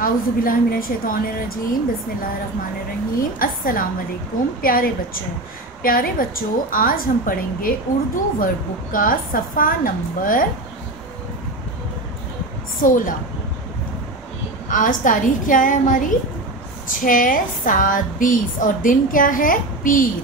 आऊज़ुबिल्लाहिमिनश्शैतानिर्रजीम बिस्मिल्लाहिर्रहमानिर्रहीम। अस्सलाम वालेकुम प्यारे बच्चों, आज हम पढ़ेंगे उर्दू वर्ड बुक का सफ़ा नंबर 16। आज तारीख क्या है हमारी? 6/7/20 और दिन क्या है? पीर।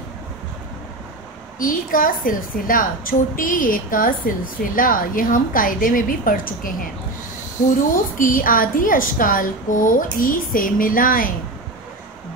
ई का सिलसिला, छोटी ए का सिलसिला, ये हम कायदे में भी पढ़ चुके हैं। हुरूफ की आधी अशकाल को ई से मिलाएं।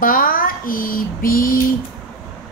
बा ई बी,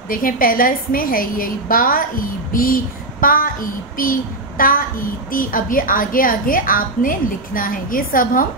देखें पहला इसमें है यही, बा ई बी, पा ई पी, ता ई ती। अब ये आगे आगे आपने लिखना है, ये सब हम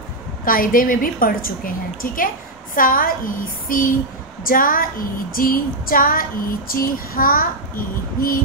कायदे में भी पढ़ चुके हैं, ठीक है। सा ई सी, जा ई जी, चा ई ची, हा ई ही,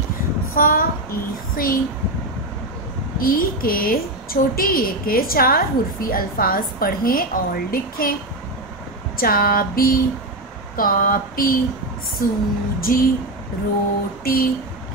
खा ई खी। ई के, छोटी ए के 4 हुर्फी अल्फाज पढ़ें और लिखें। चाबी, कॉपी, सूजी, रोटी,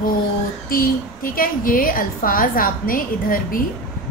होती, ठीक है। ये अल्फाज आपने इधर भी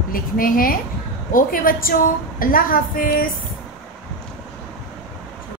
लिखने हैं। ओके बच्चों, अल्लाह हाफिज।